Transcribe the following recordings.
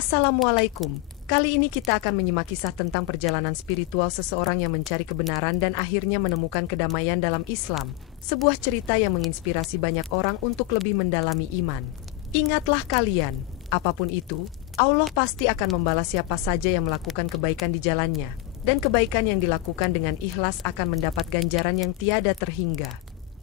Assalamualaikum. Kali ini kita akan menyimak kisah tentang perjalanan spiritual seseorang yang mencari kebenaran dan akhirnya menemukan kedamaian dalam Islam. Sebuah cerita yang menginspirasi banyak orang untuk lebih mendalami iman. Ingatlah kalian, apapun itu, Allah pasti akan membalas siapa saja yang melakukan kebaikan di jalannya. Dan kebaikan yang dilakukan dengan ikhlas akan mendapat ganjaran yang tiada terhingga.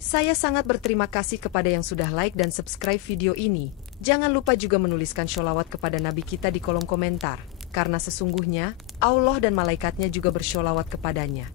Saya sangat berterima kasih kepada yang sudah like dan subscribe video ini. Jangan lupa juga menuliskan sholawat kepada Nabi kita di kolom komentar, karena sesungguhnya Allah dan malaikatnya juga bersholawat kepadanya.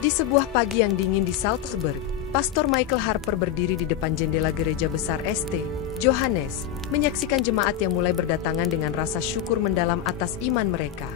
Di sebuah pagi yang dingin di Salzburg, Pastor Michael Harper berdiri di depan jendela gereja besar St. Johannes, menyaksikan jemaat yang mulai berdatangan dengan rasa syukur mendalam atas iman mereka.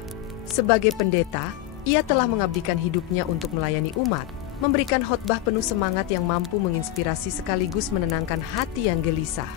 Sebagai pendeta, ia telah mengabdikan hidupnya untuk melayani umat, memberikan khotbah penuh semangat yang mampu menginspirasi sekaligus menenangkan hati yang gelisah.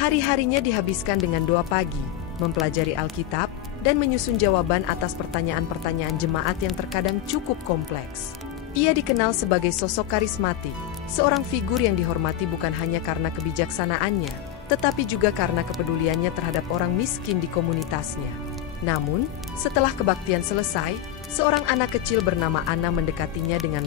Hari-harinya dihabiskan dengan doa pagi, mempelajari Alkitab, dan menyusun jawaban atas pertanyaan-pertanyaan jemaat yang terkadang cukup kompleks. Ia dikenal sebagai sosok karismatik, seorang figur yang dihormati bukan hanya karena kebijaksanaannya, tetapi juga karena kepeduliannya terhadap orang miskin di komunitasnya. Namun, setelah kebaktian selesai, seorang anak kecil bernama Anna mendekatinya dengan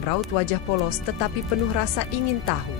raut wajah polos tetapi penuh rasa ingin tahu.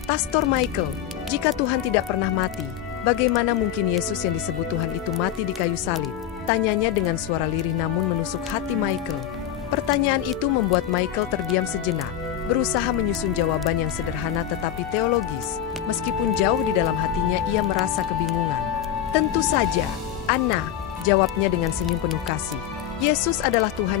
"Pastor Michael, jika Tuhan tidak pernah mati, bagaimana mungkin Yesus yang disebut Tuhan itu mati di kayu salib?" Tanyanya dengan suara lirih namun menusuk hati Michael. Pertanyaan itu membuat Michael terdiam sejenak, berusaha menyusun jawaban yang sederhana tetapi teologis. Meskipun jauh di dalam hatinya ia merasa kebingungan. "Tentu saja, Anna," jawabnya dengan senyum penuh kasih. "Yesus adalah Tuhan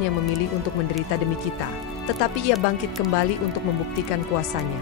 yang memilih untuk menderita demi kita, tetapi ia bangkit kembali untuk membuktikan kuasanya."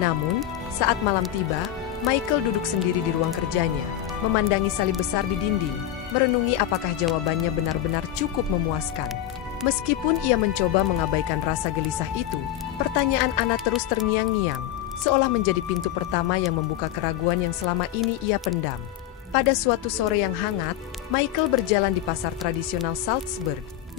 Namun, saat malam tiba, Michael duduk sendiri di ruang kerjanya, memandangi salib besar di dinding, merenungi apakah jawabannya benar-benar cukup memuaskan. Meskipun ia mencoba mengabaikan rasa gelisah itu, pertanyaan Anna terus terngiang-ngiang, seolah menjadi pintu pertama yang membuka keraguan yang selama ini ia pendam. Pada suatu sore yang hangat, Michael berjalan di pasar tradisional Salzburg,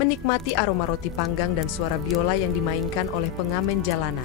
menikmati aroma roti panggang dan suara biola yang dimainkan oleh pengamen jalanan.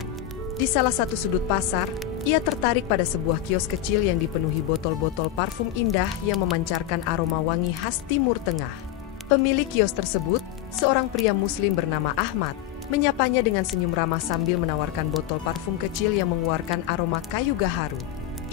Di salah satu sudut pasar, ia tertarik pada sebuah kios kecil yang dipenuhi botol-botol parfum indah yang memancarkan aroma wangi khas Timur Tengah. Pemilik kios tersebut, seorang pria muslim bernama Ahmad, menyapanya dengan senyum ramah sambil menawarkan botol parfum kecil yang mengeluarkan aroma kayu gaharu.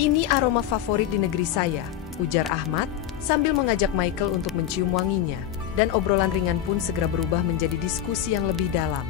"Ini aroma favorit di negeri saya," ujar Ahmad, sambil mengajak Michael untuk mencium wanginya, dan obrolan ringan pun segera berubah menjadi diskusi yang lebih dalam.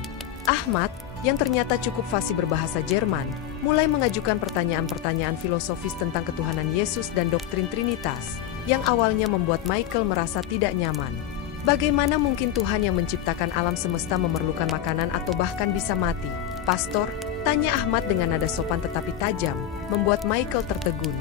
Ahmad, yang ternyata cukup fasih berbahasa Jerman, mulai mengajukan pertanyaan-pertanyaan filosofis tentang ketuhanan Yesus dan doktrin Trinitas, yang awalnya membuat Michael merasa tidak nyaman. "Bagaimana mungkin Tuhan yang menciptakan alam semesta memerlukan makanan atau bahkan bisa mati, Pastor?" tanya Ahmad dengan nada sopan tetapi tajam, membuat Michael tertegun.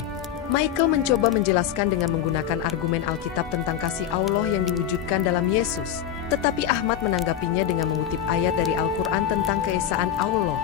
Michael mencoba menjelaskan dengan menggunakan argumen Alkitab tentang kasih Allah yang diwujudkan dalam Yesus, tetapi Ahmad menanggapinya dengan mengutip ayat dari Al-Quran tentang keesaan Allah.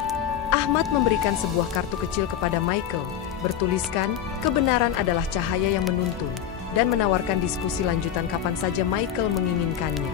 Ahmad memberikan sebuah kartu kecil kepada Michael, bertuliskan, "Kebenaran adalah cahaya yang menuntun," dan menawarkan diskusi lanjutan kapan saja Michael menginginkannya.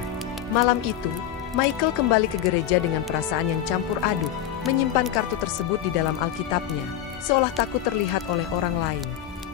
Malam itu, Michael kembali ke gereja dengan perasaan yang campur aduk, menyimpan kartu tersebut di dalam Alkitabnya, seolah takut terlihat oleh orang lain.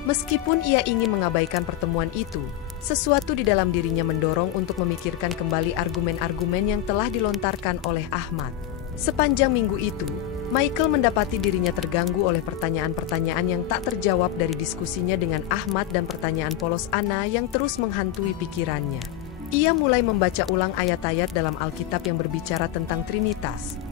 Meskipun ia ingin mengabaikan pertemuan itu, sesuatu di dalam dirinya mendorong untuk memikirkan kembali argumen-argumen yang telah dilontarkan oleh Ahmad. Sepanjang minggu itu, Michael mendapati dirinya terganggu oleh pertanyaan-pertanyaan yang tak terjawab dari diskusinya dengan Ahmad dan pertanyaan polos Anna yang terus menghantui pikirannya. Ia mulai membaca ulang ayat-ayat dalam Alkitab yang berbicara tentang Trinitas,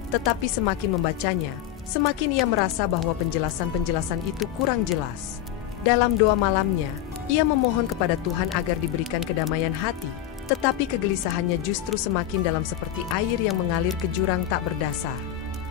tetapi semakin membacanya, semakin ia merasa bahwa penjelasan-penjelasan itu kurang jelas. Dalam doa malamnya, ia memohon kepada Tuhan agar diberikan kedamaian hati, tetapi kegelisahannya justru semakin dalam seperti air yang mengalir ke jurang tak berdasar.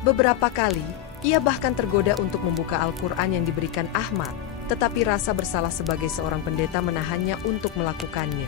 Beberapa kali, ia bahkan tergoda untuk membuka Al-Quran yang diberikan Ahmad, tetapi rasa bersalah sebagai seorang pendeta menahannya untuk melakukannya.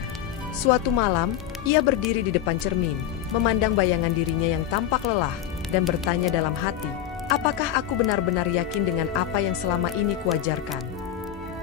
Suatu malam, ia berdiri di depan cermin, memandang bayangan dirinya yang tampak lelah, dan bertanya dalam hati, "Apakah aku benar-benar yakin dengan apa yang selama ini kuajarkan?"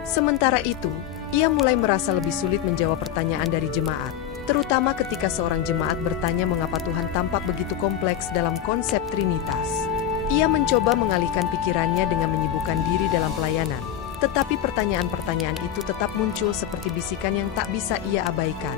Sementara itu, ia mulai merasa lebih sulit menjawab pertanyaan dari jemaat. terutama ketika seorang jemaat bertanya mengapa Tuhan tampak begitu kompleks dalam konsep Trinitas. Ia mencoba mengalihkan pikirannya dengan menyibukkan diri dalam pelayanan, tetapi pertanyaan-pertanyaan itu tetap muncul seperti bisikan yang tak bisa ia abaikan.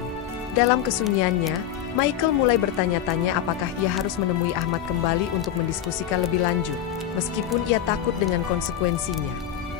Dalam kesunyiannya, Michael mulai bertanya-tanya apakah ia harus menemui Ahmad kembali untuk mendiskusikan lebih lanjut, meskipun ia takut dengan konsekuensinya.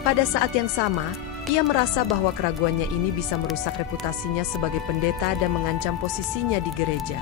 Pada saat yang sama, ia merasa bahwa keraguannya ini bisa merusak reputasinya sebagai pendeta dan mengancam posisinya di gereja.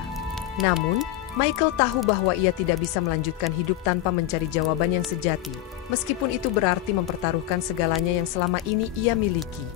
Namun, Michael tahu bahwa ia tidak bisa melanjutkan hidup tanpa mencari jawaban yang sejati, meskipun itu berarti mempertaruhkan segalanya yang selama ini ia miliki.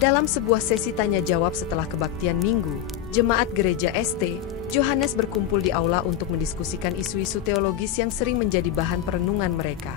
Dalam sebuah sesi tanya-jawab setelah kebaktian minggu, jemaat gereja St. Johannes berkumpul di aula untuk mendiskusikan isu-isu teologis yang sering menjadi bahan perenungan mereka.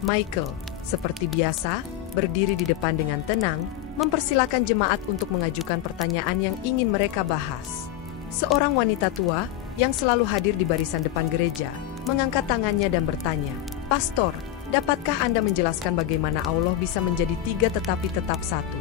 Michael, seperti biasa, berdiri di depan dengan tenang, mempersilakan jemaat untuk mengajukan pertanyaan yang ingin mereka bahas. Seorang wanita tua, yang selalu hadir di barisan depan gereja, mengangkat tangannya dan bertanya, "Pastor, dapatkah Anda menjelaskan bagaimana Allah bisa menjadi tiga tetapi tetap satu?"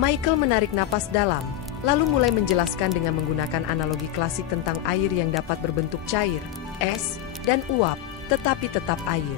Michael menarik napas dalam, lalu mulai menjelaskan dengan menggunakan analogi klasik tentang air yang dapat berbentuk cair, es, dan uap, tetapi tetap air.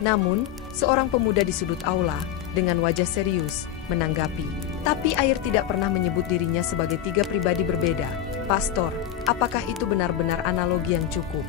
Namun, seorang pemuda di sudut aula, dengan wajah serius, menanggapi, "Tapi air tidak pernah menyebut dirinya sebagai tiga pribadi berbeda. Pastor, apakah itu benar-benar analogi yang cukup?"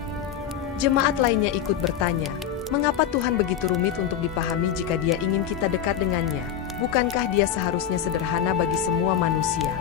Jemaat lainnya ikut bertanya, mengapa Tuhan begitu rumit untuk dipahami jika Dia ingin kita dekat dengannya? Bukankah Dia seharusnya sederhana bagi semua manusia?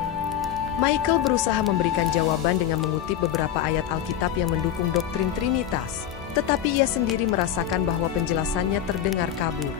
Michael berusaha memberikan jawaban dengan mengutip beberapa ayat Alkitab yang mendukung doktrin Trinitas, tetapi ia sendiri merasakan bahwa penjelasannya terdengar kabur.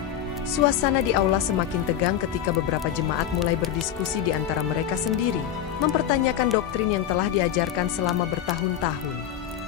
Suasana di aula semakin tegang ketika beberapa jemaat mulai berdiskusi di antara mereka sendiri, mempertanyakan doktrin yang telah diajarkan selama bertahun-tahun.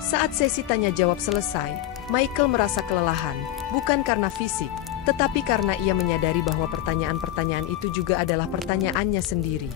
Saat sesi tanya-jawab selesai, Michael merasa kelelahan, bukan karena fisik, tetapi karena ia menyadari bahwa pertanyaan-pertanyaan itu juga adalah pertanyaannya sendiri.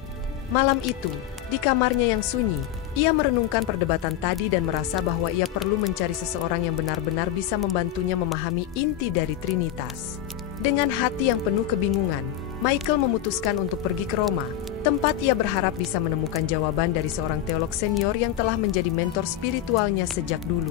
Malam itu, di kamarnya yang sunyi, ia merenungkan perdebatan tadi dan merasa bahwa ia perlu mencari seseorang yang benar-benar bisa membantunya memahami inti dari Trinitas. Dengan hati yang penuh kebingungan, Michael memutuskan untuk pergi ke Roma, tempat ia berharap bisa menemukan jawaban dari seorang teolog senior yang telah menjadi mentor spiritualnya sejak dulu.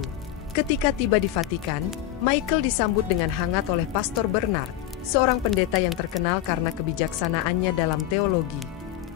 Ketika tiba di Vatikan, Michael disambut dengan hangat oleh Pastor Bernard, seorang pendeta yang terkenal karena kebijaksanaannya dalam teologi.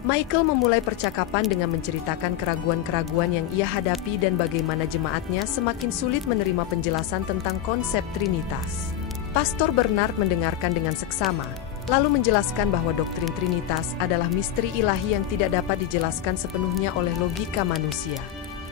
Michael memulai percakapan dengan menceritakan keraguan-keraguan yang ia hadapi dan bagaimana jemaatnya semakin sulit menerima penjelasan tentang konsep Trinitas. Pastor Bernard mendengarkan dengan seksama, lalu menjelaskan bahwa doktrin Trinitas adalah misteri ilahi yang tidak dapat dijelaskan sepenuhnya oleh logika manusia.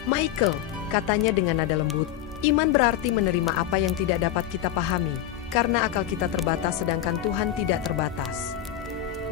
"Michael," katanya dengan nada lembut, "iman berarti menerima apa yang tidak dapat kita pahami, karena akal kita terbatas sedangkan Tuhan tidak terbatas."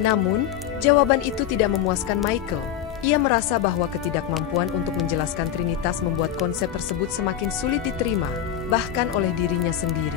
Namun, jawaban itu tidak memuaskan Michael. Ia merasa bahwa ketidakmampuan untuk menjelaskan Trinitas membuat konsep tersebut semakin sulit diterima, bahkan oleh dirinya sendiri.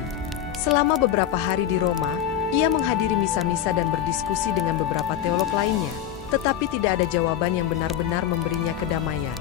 Selama beberapa hari di Roma, ia menghadiri misa-misa dan berdiskusi dengan beberapa teolog lainnya, tetapi tidak ada jawaban yang benar-benar memberinya kedamaian.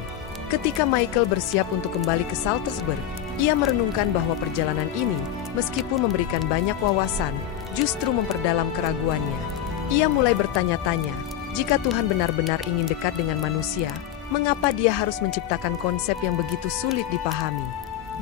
Ketika Michael bersiap untuk kembali ke Salzburg, ia merenungkan bahwa perjalanan ini, meskipun memberikan banyak wawasan, justru memperdalam keraguannya. Ia mulai bertanya-tanya, jika Tuhan benar-benar ingin dekat dengan manusia, mengapa Dia harus menciptakan konsep yang begitu sulit dipahami?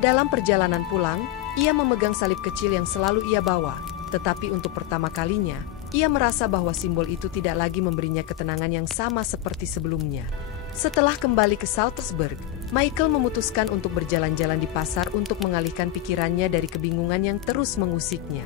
Dalam perjalanan pulang, ia memegang salib kecil yang selalu ia bawa, tetapi untuk pertama kalinya, ia merasa bahwa simbol itu tidak lagi memberinya ketenangan yang sama seperti sebelumnya. Setelah kembali ke Salzburg, Michael memutuskan untuk berjalan-jalan di pasar untuk mengalihkan pikirannya dari kebingungan yang terus mengusiknya.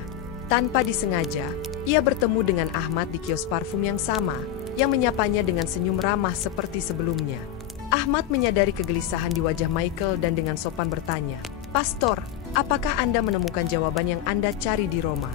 Tanpa disengaja, ia bertemu dengan Ahmad di kios parfum yang sama, yang menyapanya dengan senyum ramah seperti sebelumnya. Ahmad menyadari kegelisahan di wajah Michael dan dengan sopan bertanya, "Pastor, apakah Anda menemukan jawaban yang Anda cari di Roma?"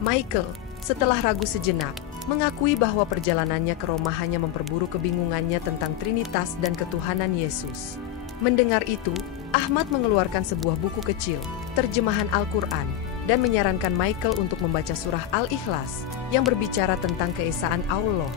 Michael, setelah ragu sejenak, mengakui bahwa perjalanannya ke Roma hanya memperburuk kebingungannya tentang Trinitas dan ketuhanan Yesus. Mendengar itu, Ahmad mengeluarkan sebuah buku kecil, terjemahan Al-Quran, dan menyarankan Michael untuk membaca surah Al-Ikhlas, yang berbicara tentang keesaan Allah.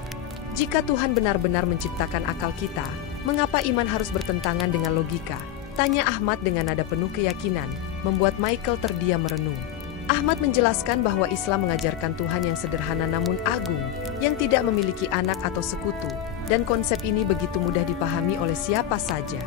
Jika Tuhan benar-benar menciptakan akal kita, mengapa iman harus bertentangan dengan logika? Tanya Ahmad dengan nada penuh keyakinan, membuat Michael terdiam merenung. Ahmad menjelaskan bahwa Islam mengajarkan Tuhan yang sederhana namun agung, yang tidak memiliki anak atau sekutu, dan konsep ini begitu mudah dipahami oleh siapa saja.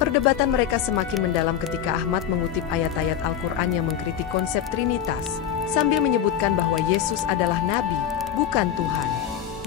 Perdebatan mereka semakin mendalam ketika Ahmad mengutip ayat-ayat Al-Quran yang mengkritik konsep Trinitas, sambil menyebutkan bahwa Yesus adalah Nabi, bukan Tuhan.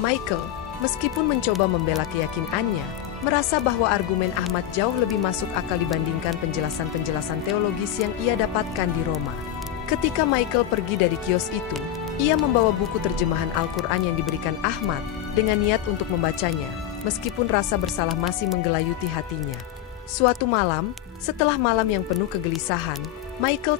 Michael, meskipun mencoba membela keyakinannya, merasa bahwa argumen Ahmad jauh lebih masuk akal dibandingkan penjelasan-penjelasan teologis yang ia dapatkan di Roma. Ketika Michael pergi dari kios itu, ia membawa buku terjemahan Al-Quran yang diberikan Ahmad, dengan niat untuk membacanya, meskipun rasa bersalah masih menggelayuti hatinya. Suatu malam, setelah malam yang penuh kegelisahan, Michael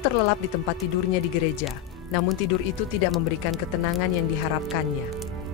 terlelap di tempat tidurnya di gereja, namun tidur itu tidak memberikan ketenangan yang diharapkannya.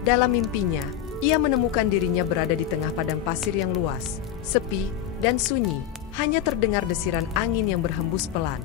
Dalam mimpinya, ia menemukan dirinya berada di tengah padang pasir yang luas, sepi, dan sunyi, hanya terdengar desiran angin yang berhembus pelan.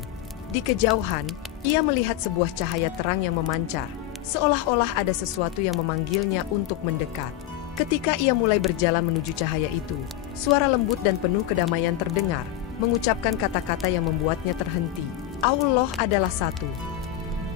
Di kejauhan, ia melihat sebuah cahaya terang yang memancar, seolah-olah ada sesuatu yang memanggilnya untuk mendekat. Ketika ia mulai berjalan menuju cahaya itu, suara lembut dan penuh kedamaian terdengar, mengucapkan kata-kata yang membuatnya terhenti. Allah adalah satu.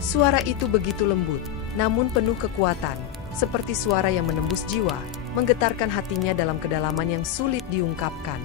Suara itu begitu lembut, namun penuh kekuatan, seperti suara yang menembus jiwa, menggetarkan hatinya dalam kedalaman yang sulit diungkapkan.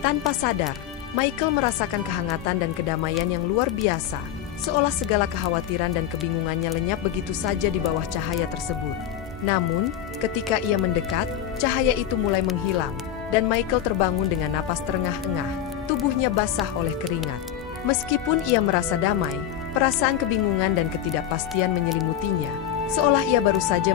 Tanpa sadar, Michael merasakan kehangatan dan kedamaian yang luar biasa, seolah segala kekhawatiran dan kebingungannya lenyap begitu saja di bawah cahaya tersebut. Namun, ketika ia mendekat, cahaya itu mulai menghilang, dan Michael terbangun dengan napas terengah-engah, tubuhnya basah oleh keringat. Meskipun ia merasa damai, perasaan kebingungan dan ketidakpastian menyelimutinya, seolah ia baru saja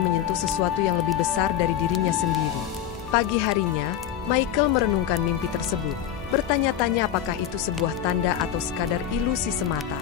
menyentuh sesuatu yang lebih besar dari dirinya sendiri. Pagi harinya, Michael merenungkan mimpi tersebut, bertanya-tanya apakah itu sebuah tanda atau sekadar ilusi semata.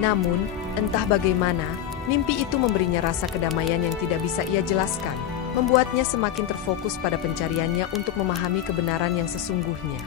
Namun, entah bagaimana, mimpi itu memberinya rasa kedamaian yang tidak bisa ia jelaskan, membuatnya semakin terfokus pada pencariannya untuk memahami kebenaran yang sesungguhnya.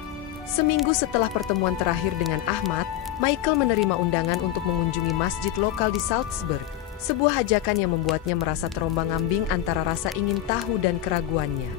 Seminggu setelah pertemuan terakhir dengan Ahmad, Michael menerima undangan untuk mengunjungi masjid lokal di Salzburg, sebuah ajakan yang membuatnya merasa terombang-ambing antara rasa ingin tahu dan keraguannya.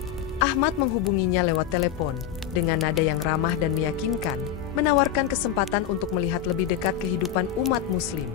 Ahmad menghubunginya lewat telepon, dengan nada yang ramah dan meyakinkan, menawarkan kesempatan untuk melihat lebih dekat kehidupan umat Muslim.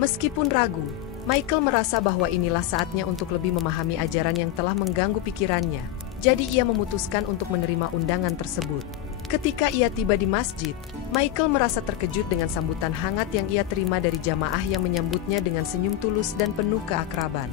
Meskipun ragu, Michael merasa bahwa inilah saatnya untuk lebih memahami ajaran yang telah mengganggu pikirannya, jadi ia memutuskan untuk menerima undangan tersebut. Ketika ia tiba di masjid, Michael merasa terkejut dengan sambutan hangat yang ia terima dari jamaah yang menyambutnya dengan senyum tulus dan penuh keakraban.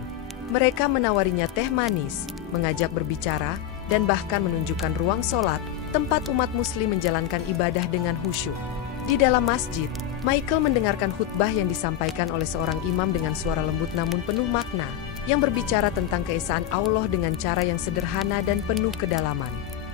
Mereka menawarinya teh manis, mengajak berbicara, dan bahkan menunjukkan ruang sholat, tempat umat Muslim menjalankan ibadah dengan khusyuk. Di dalam masjid, Michael mendengarkan khutbah yang disampaikan oleh seorang imam dengan suara lembut namun penuh makna, yang berbicara tentang keesaan Allah dengan cara yang sederhana dan penuh kedalaman.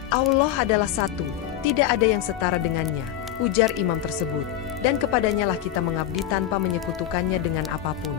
Allah adalah satu, tidak ada yang setara dengannya, ujar imam tersebut, dan kepadanya lah kita mengabdi tanpa menyekutukannya dengan apapun.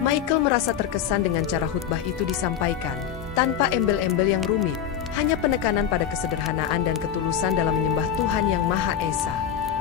Michael merasa terkesan dengan cara khutbah itu disampaikan, tanpa embel-embel yang rumit, hanya penekanan pada kesederhanaan dan ketulusan dalam menyembah Tuhan yang Maha Esa.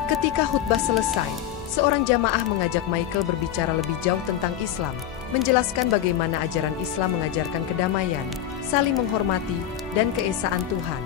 Ketika khutbah selesai, seorang jamaah mengajak Michael berbicara lebih jauh tentang Islam, menjelaskan bagaimana ajaran Islam mengajarkan kedamaian, saling menghormati, dan keesaan Tuhan.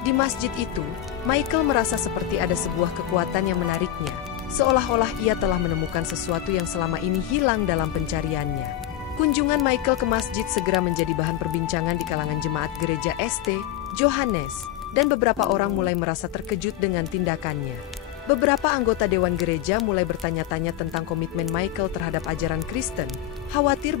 Di masjid itu, Michael merasa seperti ada sebuah kekuatan yang menariknya, seolah-olah ia telah menemukan sesuatu yang selama ini hilang dalam pencariannya. Kunjungan Michael ke masjid segera menjadi bahan perbincangan di kalangan jemaat gereja St. Johannes, dan beberapa orang mulai merasa terkejut dengan tindakannya. Beberapa anggota dewan gereja mulai bertanya-tanya tentang komitmen Michael terhadap ajaran Kristen, khawatir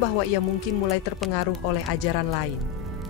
bahwa ia mungkin mulai terpengaruh oleh ajaran lain.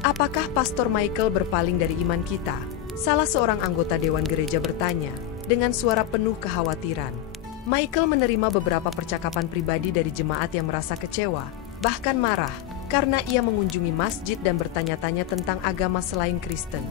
Apakah Pastor Michael berpaling dari iman kita? Salah seorang anggota dewan gereja bertanya, dengan suara penuh kekhawatiran. Michael menerima beberapa percakapan pribadi dari jemaat yang merasa kecewa, bahkan marah, karena ia mengunjungi masjid dan bertanya-tanya tentang agama selain Kristen.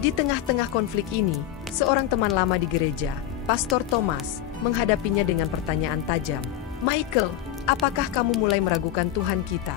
Di tengah-tengah konflik ini, seorang teman lama di gereja, Pastor Thomas, menghadapinya dengan pertanyaan tajam. Michael, apakah kamu mulai meragukan Tuhan kita?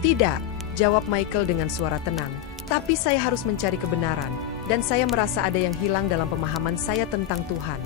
Tidak, jawab Michael dengan suara tenang. Tapi saya harus mencari kebenaran, dan saya merasa ada yang hilang dalam pemahaman saya tentang Tuhan.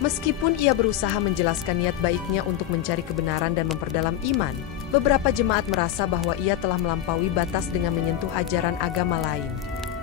Meskipun ia berusaha menjelaskan niat baiknya untuk mencari kebenaran dan memperdalam iman, beberapa jemaat merasa bahwa ia telah melampaui batas dengan menyentuh ajaran agama lain.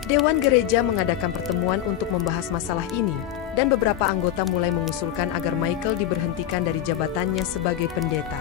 Dewan gereja mengadakan pertemuan untuk membahas masalah ini, dan beberapa anggota mulai mengusulkan agar Michael diberhentikan dari jabatannya sebagai pendeta.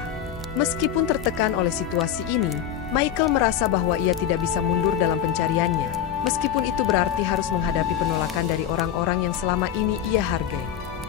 Meskipun tertekan oleh situasi ini, Michael merasa bahwa ia tidak bisa mundur dalam pencariannya, meskipun itu berarti harus menghadapi penolakan dari orang-orang yang selama ini ia hargai.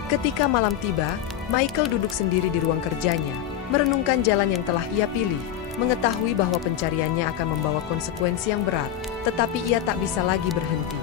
Ketika malam tiba, Michael duduk sendiri di ruang kerjanya, merenungkan jalan yang telah ia pilih, mengetahui bahwa pencariannya akan membawa konsekuensi yang berat, tetapi ia tak bisa lagi berhenti.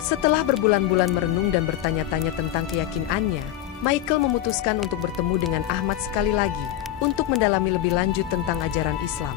Setelah berbulan-bulan merenung dan bertanya-tanya tentang keyakinannya, Michael memutuskan untuk bertemu dengan Ahmad sekali lagi, untuk mendalami lebih lanjut tentang ajaran Islam.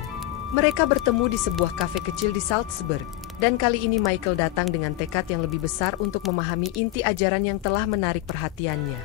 Mereka bertemu di sebuah kafe kecil di Salzburg, dan kali ini Michael datang dengan tekad yang lebih besar untuk memahami inti ajaran yang telah menarik perhatiannya.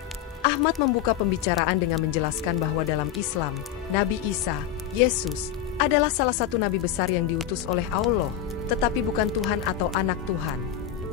Ahmad membuka pembicaraan dengan menjelaskan bahwa dalam Islam, Nabi Isa, Yesus, adalah salah satu nabi besar yang diutus oleh Allah, tetapi bukan Tuhan atau anak Tuhan.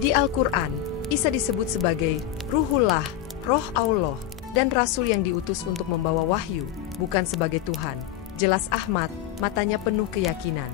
Di Al-Quran, Isa disebut sebagai Ruhullah, Roh Allah, dan Rasul yang diutus untuk membawa wahyu, bukan sebagai Tuhan. Jelas Ahmad, matanya penuh keyakinan.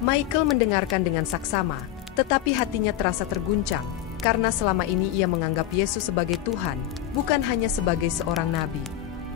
Michael mendengarkan dengan saksama, tetapi hatinya terasa terguncang, karena selama ini ia menganggap Yesus sebagai Tuhan, bukan hanya sebagai seorang nabi.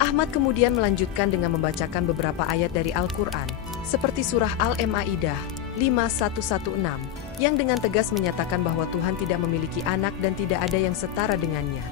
Ahmad kemudian melanjutkan dengan membacakan beberapa ayat dari Al-Quran, seperti surah Al-Ma'idah 5116, yang dengan tegas menyatakan bahwa Tuhan tidak memiliki anak dan tidak ada yang setara dengannya.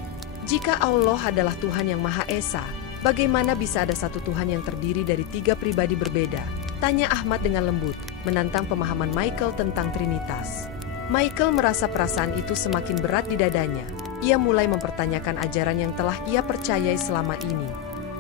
Jika Allah adalah Tuhan yang Maha Esa, bagaimana bisa ada satu Tuhan yang terdiri dari tiga pribadi berbeda? Tanya Ahmad dengan lembut, menantang pemahaman Michael tentang Trinitas. Michael merasa perasaan itu semakin berat di dadanya. Ia mulai mempertanyakan ajaran yang telah ia percayai selama ini.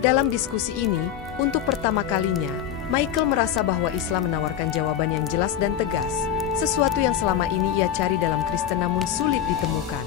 Dalam diskusi ini, untuk pertama kalinya, Michael merasa bahwa Islam menawarkan jawaban yang jelas dan tegas, sesuatu yang selama ini ia cari dalam Kristen namun sulit ditemukan.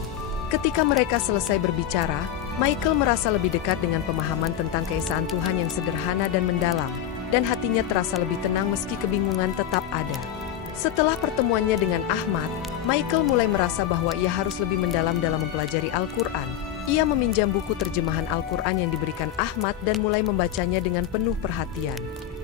Ketika mereka selesai berbicara, Michael merasa lebih dekat dengan pemahaman tentang keesaan Tuhan yang sederhana dan mendalam, dan hatinya terasa lebih tenang meski kebingungan tetap ada. Setelah pertemuannya dengan Ahmad, Michael mulai merasa bahwa ia harus lebih mendalam dalam mempelajari Al-Quran. Ia meminjam buku terjemahan Al-Quran yang diberikan Ahmad dan mulai membacanya dengan penuh perhatian.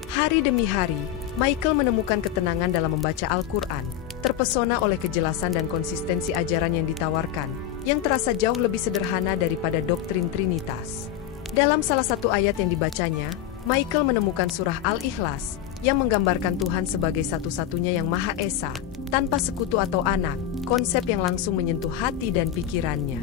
Hari demi hari, Michael menemukan ketenangan dalam membaca Al-Quran, terpesona oleh kejelasan dan konsistensi ajaran yang ditawarkan, yang terasa jauh lebih sederhana daripada doktrin Trinitas. Dalam salah satu ayat yang dibacanya, Michael menemukan surah Al-Ikhlas, yang menggambarkan Tuhan sebagai satu-satunya yang Maha Esa, tanpa sekutu atau anak, konsep yang langsung menyentuh hati dan pikirannya.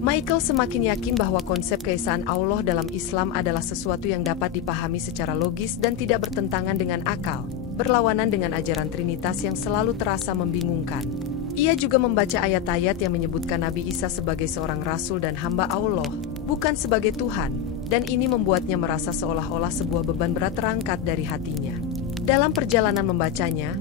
Michael semakin yakin bahwa konsep keesaan Allah dalam Islam adalah sesuatu yang dapat dipahami secara logis dan tidak bertentangan dengan akal, berlawanan dengan ajaran Trinitas yang selalu terasa membingungkan. Ia juga membaca ayat-ayat yang menyebutkan Nabi Isa sebagai seorang rasul dan hamba Allah, bukan sebagai Tuhan, dan ini membuatnya merasa seolah-olah sebuah beban berat terangkat dari hatinya. Dalam perjalanan membacanya,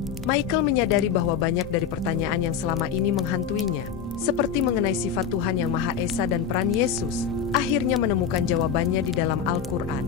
Michael menyadari bahwa banyak dari pertanyaan yang selama ini menghantuinya, seperti mengenai sifat Tuhan yang Maha Esa dan peran Yesus, akhirnya menemukan jawabannya di dalam Al-Quran.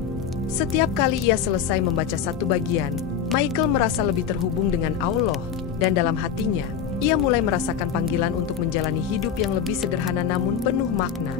Setiap kali ia selesai membaca satu bagian, Michael merasa lebih terhubung dengan Allah, dan dalam hatinya, ia mulai merasakan panggilan untuk menjalani hidup yang lebih sederhana namun penuh makna.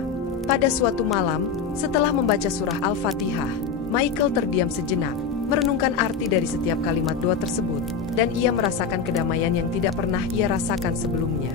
Pada suatu malam, setelah membaca surah Al-Fatihah, Michael terdiam sejenak, merenungkan arti dari setiap kalimat doa tersebut, dan ia merasakan kedamaian yang tidak pernah ia rasakan sebelumnya.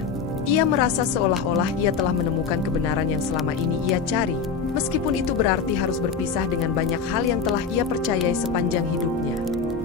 Ia merasa seolah-olah ia telah menemukan kebenaran yang selama ini ia cari, meskipun itu berarti harus berpisah dengan banyak hal yang telah ia percayai sepanjang hidupnya.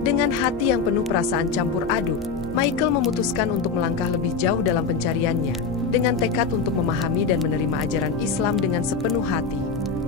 Dengan hati yang penuh perasaan campur aduk, Michael memutuskan untuk melangkah lebih jauh dalam pencariannya, dengan tekad untuk memahami dan menerima ajaran Islam dengan sepenuh hati.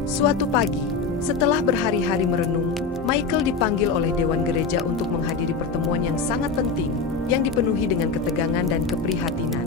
Suatu pagi, setelah berhari-hari merenung, Michael dipanggil oleh Dewan Gereja untuk menghadiri pertemuan yang sangat penting, yang dipenuhi dengan ketegangan dan keprihatinan.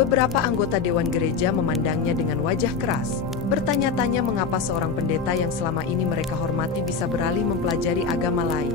Beberapa anggota Dewan Gereja memandangnya dengan wajah keras, bertanya-tanya mengapa seorang pendeta yang selama ini mereka hormati bisa beralih mempelajari agama lain.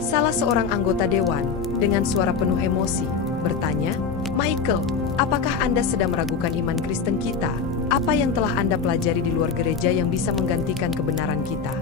Salah seorang anggota Dewan, dengan suara penuh emosi, bertanya, "Michael, apakah Anda sedang meragukan iman Kristen kita? Apa yang telah Anda pelajari di luar gereja yang bisa menggantikan kebenaran kita?"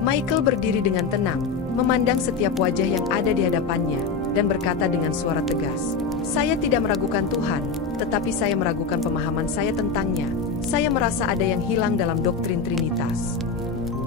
Michael berdiri dengan tenang, memandang setiap wajah yang ada di hadapannya, dan berkata dengan suara tegas, "Saya tidak meragukan Tuhan, tetapi saya meragukan pemahaman saya tentangnya. Saya merasa ada yang hilang dalam doktrin Trinitas."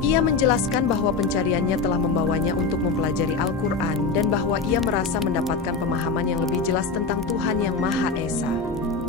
Ia menjelaskan bahwa pencariannya telah membawanya untuk mempelajari Al-Quran dan bahwa ia merasa mendapatkan pemahaman yang lebih jelas tentang Tuhan yang Maha Esa.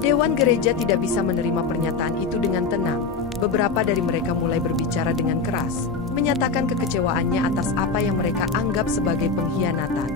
Dewan Gereja tidak bisa menerima pernyataan itu dengan tenang. Beberapa dari mereka mulai berbicara dengan keras, menyatakan kekecewaannya atas apa yang mereka anggap sebagai pengkhianatan.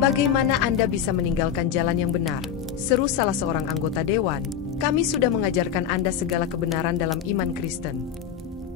"Bagaimana Anda bisa meninggalkan jalan yang benar, seru salah seorang anggota dewan. Kami sudah mengajarkan Anda segala kebenaran dalam iman Kristen.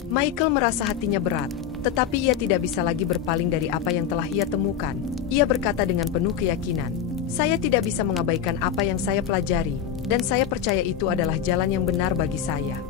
Michael merasa hatinya berat, tetapi ia tidak bisa lagi berpaling dari apa yang telah ia temukan. Ia berkata dengan penuh keyakinan, "Saya tidak bisa mengabaikan apa yang saya pelajari, dan saya percaya itu adalah jalan yang benar bagi saya."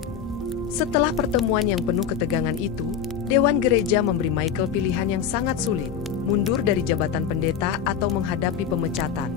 Setelah pertemuan yang penuh ketegangan itu, Dewan Gereja memberi Michael pilihan yang sangat sulit, mundur dari jabatan pendeta atau menghadapi pemecatan.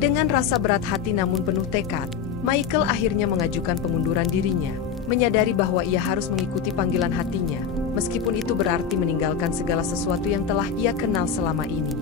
Dengan rasa berat hati namun penuh tekad, Michael akhirnya mengajukan pengunduran dirinya, menyadari bahwa ia harus mengikuti panggilan hatinya, meskipun itu berarti meninggalkan segala sesuatu yang telah ia kenal selama ini.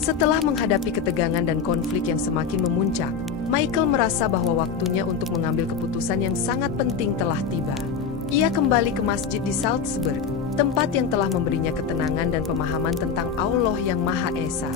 Setelah menghadapi ketegangan dan konflik yang semakin memuncak, Michael merasa bahwa waktunya untuk mengambil keputusan yang sangat penting telah tiba. Ia kembali ke masjid di Salzburg, tempat yang telah memberinya ketenangan dan pemahaman tentang Allah yang Maha Esa.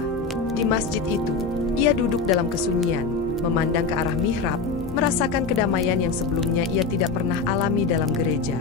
Di masjid itu, ia duduk dalam kesunyian, memandang ke arah mihrab, merasakan kedamaian yang sebelumnya ia tidak pernah alami dalam gereja.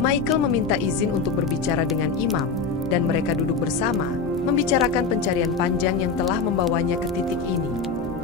Michael meminta izin untuk berbicara dengan imam, dan mereka duduk bersama, membicarakan pencarian panjang yang telah membawanya ke titik ini.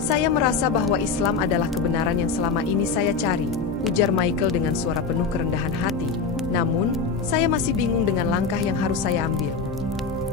"Saya merasa bahwa Islam adalah kebenaran yang selama ini saya cari," ujar Michael dengan suara penuh kerendahan hati. "Namun, saya masih bingung dengan langkah yang harus saya ambil."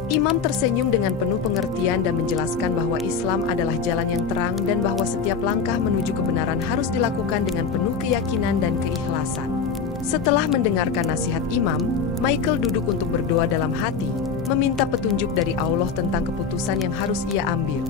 Imam tersenyum dengan penuh pengertian dan menjelaskan bahwa Islam adalah jalan yang terang dan bahwa setiap langkah menuju kebenaran harus dilakukan dengan penuh keyakinan dan keikhlasan. Setelah mendengarkan nasihat imam, Michael duduk untuk berdoa dalam hati, meminta petunjuk dari Allah tentang keputusan yang harus ia ambil.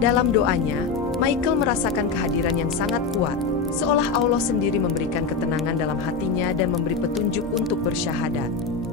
Dalam doanya, Michael merasakan kehadiran yang sangat kuat, seolah Allah sendiri memberikan ketenangan dalam hatinya dan memberi petunjuk untuk bersyahadat.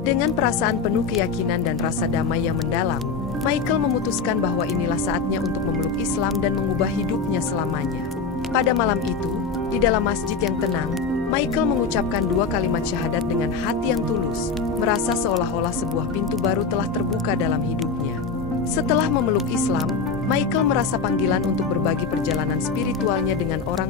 Dengan perasaan penuh keyakinan dan rasa damai yang mendalam, Michael memutuskan bahwa inilah saatnya untuk memeluk Islam dan mengubah hidupnya selamanya. Pada malam itu, di dalam masjid yang tenang, Michael mengucapkan 2 kalimat syahadat dengan hati yang tulus, merasa seolah-olah sebuah pintu baru telah terbuka dalam hidupnya. Setelah memeluk Islam, Michael merasa panggilan untuk berbagi perjalanan spiritualnya dengan orang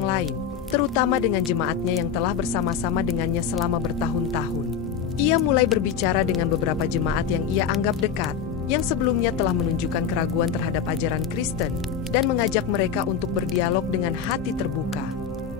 lain, terutama dengan jemaatnya yang telah bersama-sama dengannya selama bertahun-tahun. Ia mulai berbicara dengan beberapa jemaat yang ia anggap dekat, yang sebelumnya telah menunjukkan keraguan terhadap ajaran Kristen, dan mengajak mereka untuk berdialog dengan hati terbuka.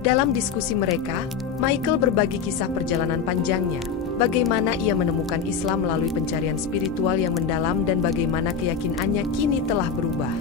Dalam diskusi mereka, Michael berbagi kisah perjalanan panjangnya, bagaimana ia menemukan Islam melalui pencarian spiritual yang mendalam dan bagaimana keyakinannya kini telah berubah.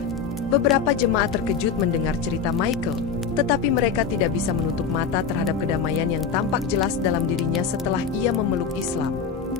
Beberapa jemaat terkejut mendengar cerita Michael, tetapi mereka tidak bisa menutup mata terhadap kedamaian yang tampak jelas dalam dirinya setelah ia memeluk Islam.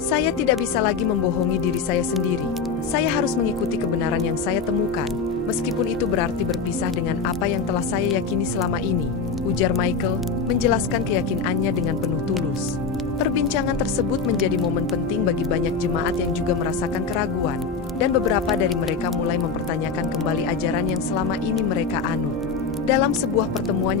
"Saya tidak bisa lagi membohongi diri saya sendiri. Saya harus mengikuti kebenaran yang saya temukan, meskipun itu berarti berpisah dengan apa yang telah saya yakini selama ini," ujar Michael, menjelaskan keyakinannya dengan penuh tulus. Perbincangan tersebut menjadi momen penting bagi banyak jemaat yang juga merasakan keraguan, dan beberapa dari mereka mulai mempertanyakan kembali ajaran yang selama ini mereka anut. Dalam sebuah pertemuan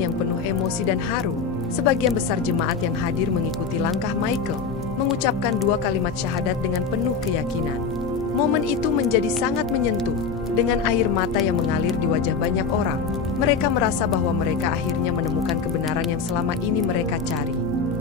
yang penuh emosi dan haru, sebagian besar jemaat yang hadir mengikuti langkah Michael, mengucapkan 2 kalimat syahadat dengan penuh keyakinan. Momen itu menjadi sangat menyentuh, dengan air mata yang mengalir di wajah banyak orang. Mereka merasa bahwa mereka akhirnya menemukan kebenaran yang selama ini mereka cari.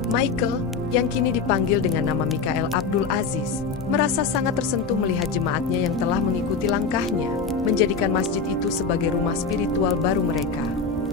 Michael, yang kini dipanggil dengan nama Mikael Abdul Aziz, merasa sangat tersentuh melihat jemaatnya yang telah mengikuti langkahnya, menjadikan masjid itu sebagai rumah spiritual baru mereka.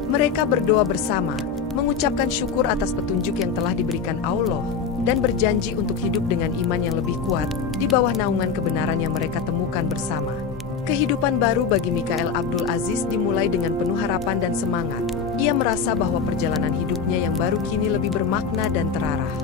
Mereka berdoa bersama, mengucapkan syukur atas petunjuk yang telah diberikan Allah, dan berjanji untuk hidup dengan iman yang lebih kuat, di bawah naungan kebenaran yang mereka temukan bersama. Kehidupan baru bagi Mikael Abdul Aziz dimulai dengan penuh harapan dan semangat. Ia merasa bahwa perjalanan hidupnya yang baru kini lebih bermakna dan terarah.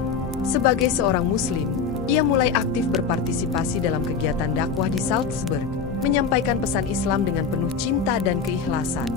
Sebagai seorang Muslim, ia mulai aktif berpartisipasi dalam kegiatan dakwah di Salzburg, menyampaikan pesan Islam dengan penuh cinta dan keikhlasan.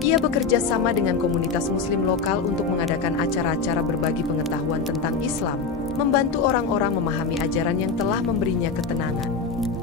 Ia bekerja sama dengan komunitas Muslim lokal untuk mengadakan acara-acara berbagi pengetahuan tentang Islam, membantu orang-orang memahami ajaran yang telah memberinya ketenangan.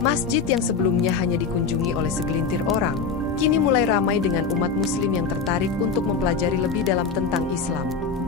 Masjid yang sebelumnya hanya dikunjungi oleh segelintir orang, kini mulai ramai dengan umat Muslim yang tertarik untuk mempelajari lebih dalam tentang Islam.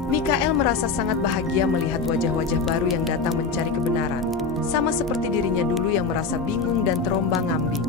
Mikael merasa sangat bahagia melihat wajah-wajah baru yang datang mencari kebenaran, sama seperti dirinya dulu yang merasa bingung dan terombang-ambing.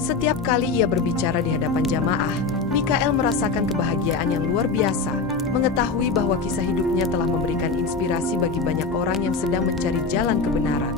Setiap kali ia berbicara di hadapan jamaah, Mikael merasakan kebahagiaan yang luar biasa, mengetahui bahwa kisah hidupnya telah memberikan inspirasi bagi banyak orang yang sedang mencari jalan kebenaran.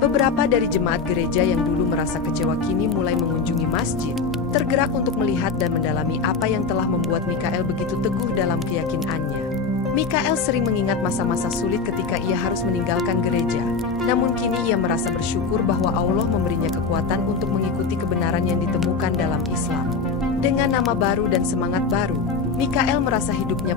Beberapa dari jemaat gereja yang dulu merasa kecewa kini mulai mengunjungi masjid, tergerak untuk melihat dan mendalami apa yang telah membuat Mikael begitu teguh dalam keyakinannya. Mikael sering mengingat masa-masa sulit ketika ia harus meninggalkan gereja, namun kini ia merasa bersyukur bahwa Allah memberinya kekuatan untuk mengikuti kebenaran yang ditemukan dalam Islam. Dengan nama baru dan semangat baru, Mikael merasa hidupnya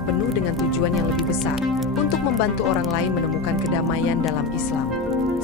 penuh dengan tujuan yang lebih besar, untuk membantu orang lain menemukan kedamaian dalam Islam.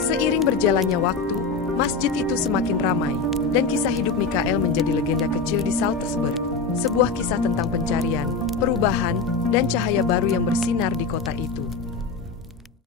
Seiring berjalannya waktu, masjid itu semakin ramai, dan kisah hidup Mikael menjadi legenda kecil di Salzburg, sebuah kisah tentang pencarian, perubahan, dan cahaya baru yang bersinar di kota itu.